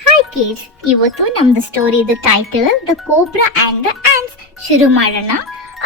Hi kids, ಇವತ್ತು ನಮ್ದು ಸ್ಟೋರಿದು title the cobra and the ants. ಶುರು ಮಾಡೋಣ.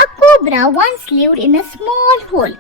A cobra once lived in a small hole.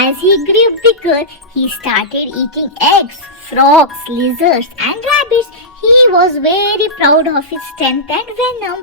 As he grew bigger, he started eating eggs, frogs, lizards and rabbits. He was very proud of his strength and venom.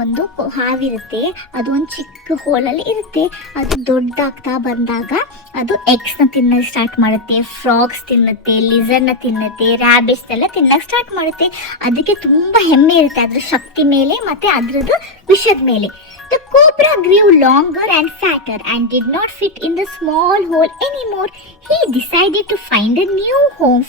ಒಂದು ಹಾವಿರುತ್ತೆ, ಅದು ಒಂದು ಚಿಕ್ಕ ಹೋಲಲ್ಲಿ ಇರುತ್ತೆ. ಅದು ದೊಡ್ಡದಾಗ್ತಾ ಬಂದಾಗ ಅದು ಎಗ್ಸ್ನ ತಿನ್ನೋದು ಸ್ಟಾರ್ಟ್ ಮಾಡುತ್ತೆ, ಫ್ರಾಗ್ಸ್ ತಿನ್ನುತ್ತೆ, ಲಿಸರ್ನ ತಿನ್ನುತ್ತೆ, ರ್ಯಾಬಿಟ್ಸ್ ಎಲ್ಲ ತಿನ್ನೋಕೆ ಸ್ಟಾರ್ಟ್ ಮಾಡುತ್ತೆ. ಅದಕ್ಕೆ ತುಂಬ ಹೆಮ್ಮೆ ಇರುತ್ತೆ ಅದ್ರ ಶಕ್ತಿ ಮೇಲೆ ಮತ್ತು ಅದರದ್ದು ವಿಷದ ಮೇಲೆ. The cobra grew longer and fatter and did not fit in the small hole anymore. He decided to find a new home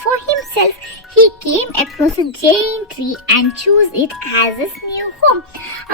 for himself. He came across a giant tree and chose it as his new home.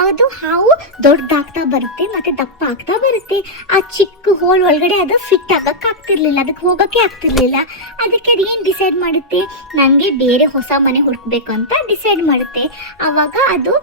ಅದು ಹಾವು ದೊಡ್ಡದಾಗ್ತಾ ಬರುತ್ತೆ ಮತ್ತೆ ದಪ್ಪ ಆಗ್ತಾ ಬರುತ್ತೆ. ಆ ಚಿಕ್ಕ hole ಒಳಗಡೆ ಅದು ಫಿಟ್ ಆಗಕ್ಕೆ ಆಗ್ತಿರ್ಲಿಲ್ಲ, ಅದಕ್ಕೆ ಹೋಗಕ್ಕೆ ಆಗ್ತಿರ್ಲಿಲ್ಲ. ಅದಕ್ಕೆ ಅದು ಏನು ಡಿಸೈಡ್ ಮಾಡುತ್ತೆ, ನನಗೆ ಬೇರೆ ಹೊಸ ಮನೆ ಹುಡುಕ್ಬೇಕು ಅಂತ ಡಿಸೈಡ್ ಮಾಡುತ್ತೆ. ಆವಾಗ ಅದು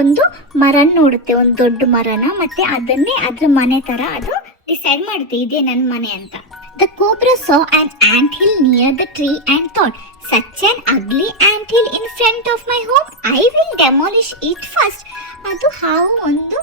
ಒಂದು ಮರ ನೋಡುತ್ತೆ, ಒಂದು ದೊಡ್ಡ ಮರನ, ಮತ್ತೆ ಅದನ್ನೇ ಅದ್ರ ಮನೆ ತರ ಅದು ಡಿಸೈಡ್ ಮಾಡುತ್ತೆ, ಇದೇ ನನ್ನ ಮನೆ ಅಂತ. The cobra saw an anthill near the tree and thought, such an ugly anthill in front of my home. I will demolish it first. ಅದು ಹಾವು ಒಂದು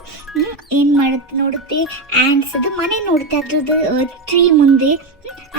ಏನು ಮಾಡುತ್ತೆ ನೋಡುತ್ತೆ, ಆ್ಯಂಟ್ಸ್ ಅದು ಮನೆ ನೋಡುತ್ತೆ ಅದ್ರದ್ದು ಟ್ರೀ ಮುಂದೆ.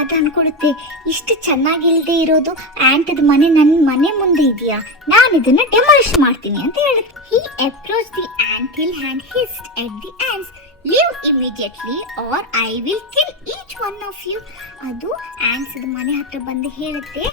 ಅದು ಅನ್ಕೊಡುತ್ತೆ, ಇಷ್ಟು ಚೆನ್ನಾಗಿಲ್ಲದೆ ಇರೋದು ಆ್ಯಂಟದ ಮನೆ ನನ್ನ ಮನೆ ಮುಂದೆ ಇದೆಯಾ, ನಾನು ಇದನ್ನು ಡೆಮಾಲಿಷ್ ಮಾಡ್ತೀನಿ ಅಂತ ಹೇಳುತ್ತೆ. He approached the anthill and hissed at the ants, leave immediately or I will kill each one of you. ಅದು ಆ್ಯಂಟ್ಸ್ ಮನೆ ಹತ್ರ ಬಂದು ಹೇಳುತ್ತೆ,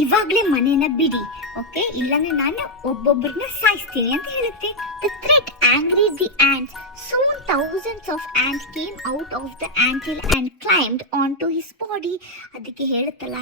ಇವಾಗಲೇ ಮನೇನ ಬಿಡಿ, ಓಕೆ, ಇಲ್ಲಾಂದ್ರೆ ನಾನು ಒಬ್ಬೊಬ್ಬರನ್ನ ಸಾಯಿಸ್ತೀನಿ ಅಂತ ಹೇಳುತ್ತೆ. The threat angered the ants. Soon thousands of ants came out of the anthill and climbed onto his body. ಅದಕ್ಕೆ ಹೇಳುತ್ತಲ್ಲ,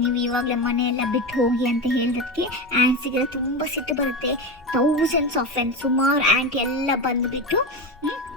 ನೀವು ಇವಾಗಲೇ ಮನೆಯೆಲ್ಲ ಬಿಟ್ಟು ಹೋಗಿ ಅಂತ ಹೇಳಿದಕ್ಕೆ ಆ್ಯಂಟ್ಸಿಗೆ ತುಂಬ ಸಿಟ್ಟು ಬರುತ್ತೆ. ಥೌಸಂಡ್ಸ್ ಆಫ್ ಆ್ಯಂಟ್, ಸುಮಾರು ಆ್ಯಂಟ್ ಎಲ್ಲ ಬಂದುಬಿಟ್ಟು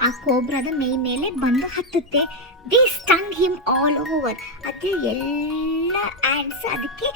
ಆ ಕೋಬ್ರಾದ ಮೇಲೆ ಬಂದು ಹತ್ತುತ್ತೆ. They stung him all over. ಅದೇ ಎಲ್ಲ ಆ್ಯಂಟ್ಸ್ ಅದಕ್ಕೆ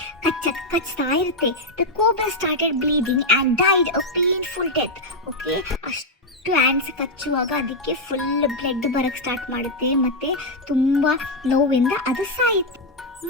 ಕಚ್ತಾ ಇರುತ್ತೆ. The cobra started bleeding and died a painful death. Okay, ಅಷ್ಟು ಆ್ಯಂಟ್ಸ್ ಕಚ್ಚುವಾಗ ಅದಕ್ಕೆ ಫುಲ್ ಬ್ಲಡ್ ಬರೋಕ್ಕೆ ಸ್ಟಾರ್ಟ್ ಮಾಡುತ್ತೆ ಮತ್ತು ತುಂಬ ನೋವಿಂದ ಅದು ಸಾಯುತ್ತೆ.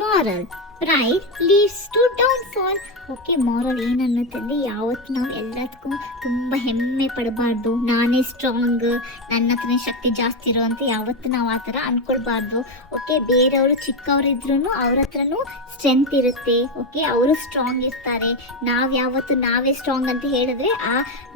Moral, pride leads to downfall. Okay, moral ಏನನ್ನತ್ತಂದರೆ, ಯಾವತ್ತು ನಾವು ಎಲ್ಲದಕ್ಕೂ ತುಂಬ ಹೆಮ್ಮೆ ಪಡಬಾರ್ದು, ನಾನೇ ಸ್ಟ್ರಾಂಗ್, ನನ್ನ ಹತ್ರನೇ ಶಕ್ತಿ ಜಾಸ್ತಿ ಇರೋ ಅಂತ ಯಾವತ್ತು ನಾವು ಆ ಥರ ಅಂದ್ಕೊಳ್ಬಾರ್ದು. ಓಕೆ, ಬೇರೆಯವರು ಚಿಕ್ಕವರಿದ್ರೂ ಅವ್ರ ಹತ್ರನೂ ಸ್ಟ್ರೆಂತ್ ಇರುತ್ತೆ. ಓಕೆ, ಅವರು ಸ್ಟ್ರಾಂಗ್ ಇರ್ತಾರೆ. ನಾವು ಯಾವತ್ತು ನಾವೇ ಸ್ಟ್ರಾಂಗ್ ಅಂತ ಹೇಳಿದ್ರೆ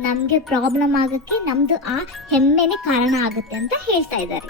ನಮಗೆ ಪ್ರಾಬ್ಲಮ್ ಆಗೋಕ್ಕೆ ನಮ್ಮದು ಆ ಹೆಮ್ಮೆನೇ ಕಾರಣ ಆಗುತ್ತೆ ಅಂತ ಹೇಳ್ತಾ ಇದ್ದಾರೆ.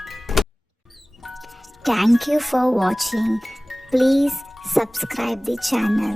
Thank you for watching. Please subscribe the channel.